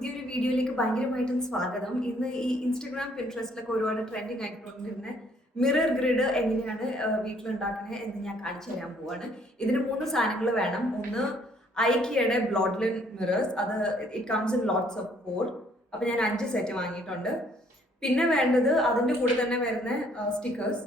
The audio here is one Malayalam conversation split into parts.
പുതിയൊരു വീഡിയോയിലേക്ക് ഭയങ്കരമായിട്ടും സ്വാഗതം. ഇന്ന് ഈ ഇൻസ്റ്റഗ്രാം പിൻട്രസ്റ്റിലൊക്കെ ഒരുപാട് ട്രെൻഡിങ് ആയിക്കൊണ്ടിരുന്ന മിറർ ഗ്രിഡ് എങ്ങനെയാണ് വീട്ടിലുണ്ടാക്കുന്നത് എന്ന് ഞാൻ കാണിച്ചു തരാൻ പോവാണ്. ഇതിന് 3 സാധനങ്ങൾ വേണം. ഒന്ന് ഐക്കിയുടെ ബ്ലോഡ്ലിൻ മിറേഴ്സ്, അത് it comes in lots of 4. അപ്പോൾ ഞാൻ 5 സെറ്റ് വാങ്ങിയിട്ടുണ്ട്. പിന്നെ വേണ്ടത് അതിൻ്റെ കൂടെ തന്നെ വരുന്ന സ്റ്റിക്കേഴ്സ്.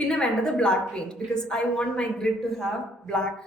പിന്നെ വേണ്ടത് black paint, because I want my grid to have black.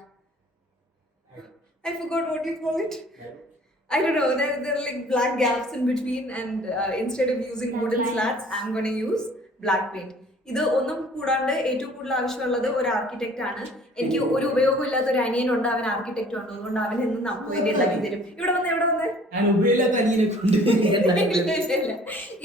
I forgot what you call it. I don't know. There are like black gaps in between, and instead of using wooden slats, I'm going to use black paint. ഇത് ഒന്നും കൂടാണ്ട് ഏറ്റവും കൂടുതൽ ആവശ്യമുള്ളത് ഒരു ആർക്കിടെക്റ്റ് ആണ്. എനിക്ക് ഒരു ഉപയോഗമില്ലാത്ത ഒരു അനിയനുണ്ട്, അവൻ ആർക്കിടെക്റ്റ് ഉണ്ട്. അതുകൊണ്ട് അവൻ ഇന്ന് നമുക്ക് വേണ്ടി ഉണ്ടാക്കി തരും. ഇവിടെ വന്ന്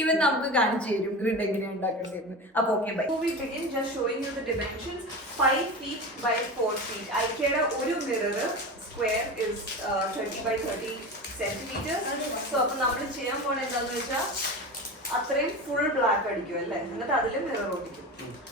ഇവൻ നമുക്ക് കാണിച്ചു തരും ഗ്രിഡ് എങ്ങനെയാണ് ഉണ്ടാക്കേണ്ടതെന്ന്. അപ്പൊ okay bye. We begin just showing you the dimensions. 5 feet by 4 feet. ഐക്കിയുടെ ഒരു mirror square is 30 by 30 centimeters. So അപ്പോൾ നമ്മൾ ചെയ്യാൻ പോണത് എന്താന്ന് വെച്ചാൽ അത്രയും ഫുൾ ബ്ലാക്ക് അടിക്കും അല്ലേ, എന്നിട്ട് അതിൽ മിറർ ഒട്ടിക്കും.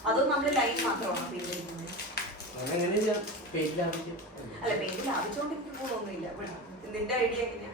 അതും നമ്മൾ ലൈൻ മാത്രമാണ് പെയിന്റ് അടിക്കുന്നത്. അല്ല, പെയിന്റ് ലാഭിച്ചുകൊണ്ടിരിക്കും പോകുന്നൊന്നുമില്ല. നിന്റെ ഐഡിയ എങ്ങനെയാ?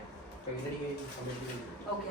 ഓക്കെ.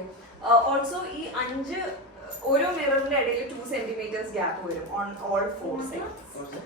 ഓൾസോ ഈ 5 ഓരോ മിററിന്റെ ഇടയിൽ 2 centimeters ഗ്യാപ്പ് വരും ഓൺ ഓൾ 4 sides.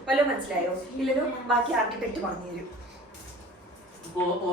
വല്ലതും മനസ്സിലായോ? ഇല്ലല്ലോ, ബാക്കി ആർക്കിടെക്ട് പറഞ്ഞു തരും.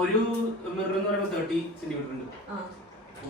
ഒരു മിറർ എന്ന് പറയുമ്പോൾ 30 സെന്റിമീറ്റർ ഉണ്ട്.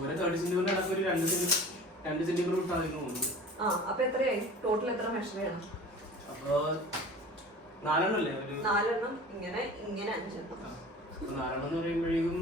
ഒരു 30 സെന്റിമീറ്റർ അടക്കം ഒരു 2 സെന്റിമീറ്റർ വിട്ടാകുന്നു. അപ്പൊ എത്രയായി ടോട്ടൽ? എത്ര മെഷർ ചെയ്യണം? അപ്പൊ 4 എണ്ണല്ലേ? 4 എണ്ണം, ഇങ്ങനെ 5 എണ്ണം. 4 എണ്ണം എന്ന് പറയുമ്പോഴേക്കും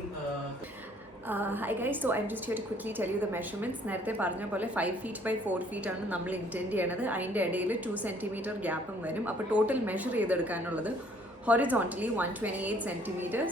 Hi guys, so I'm just here to quickly tell you the measurements. നേരത്തെ പറഞ്ഞ പോലെ 5 feet by 4 feet ആണ് നമ്മൾ ഇൻറ്റെൻഡ് ചെയ്യണത്. അതിൻ്റെ ഇടയിൽ 2 centimeter ഗ്യാപ്പും വരും. അപ്പോൾ ടോട്ടൽ മെഷർ ചെയ്തെടുക്കാനുള്ളത് horizontally 128 centimeters,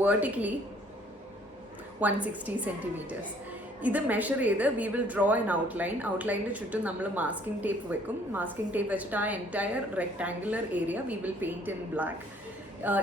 vertically 160 centimeters. ഇത് മെഷർ ചെയ്ത് we will draw an outline. ഔട്ട്ലൈനിന് ചുറ്റും നമ്മൾ മാസ്കിംഗ് ടേപ്പ് വെക്കും. മാസ്കിംഗ് ടേപ്പ് വെച്ചിട്ട് ആ entire rectangular area we will paint in black.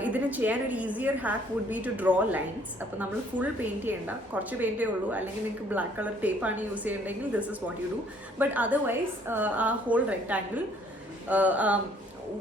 ഇതിന് ചെയ്യാൻ ഒരു easier hack would be to draw lines. അപ്പോൾ നമ്മൾ ഫുൾ പെയിൻറ്റ് ചെയ്യേണ്ട, കുറച്ച് പെയിൻറ്റേ ഉള്ളൂ. അല്ലെങ്കിൽ നിങ്ങൾക്ക് ബ്ലാക്ക് കളർ ടേപ്പാണ് യൂസ് ചെയ്യേണ്ടതെങ്കിൽ this is what you do. But otherwise ആ whole rectangle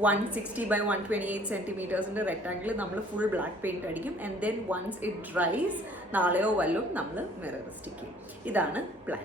160 by 128 centimeters rectangle നമ്മൾ ഫുൾ ബ്ലാക്ക് പെയിൻറ്റ് അടിക്കും. And then once it dries, നാളെയോ വല്ലതും നമ്മൾ മിറർ സ്റ്റിക്ക് ചെയ്യും. ഇതാണ് പ്ലാൻ.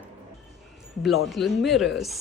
ബ്ലോഡ്ലിൻ മിറേഴ്സ്.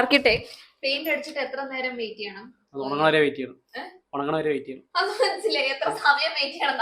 ആർക്കിടെക്ട് പെയിന്റ് അടിച്ചിട്ട് എത്ര നേരം വെയിറ്റ് ചെയ്യണം? ഉണങ്ങണ വരെ വെയിറ്റ് ചെയ്യണം. അത് മനസ്സിലായി. എത്ര സമയം വെയിറ്റ് ചെയ്യണം?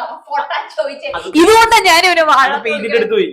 ചോദിച്ചേ. ഇതുകൊണ്ട് ഞാൻ ഒരു വാഴ പെയിന്റ് എടുത്തു പോയി.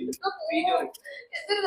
എന്തൊരു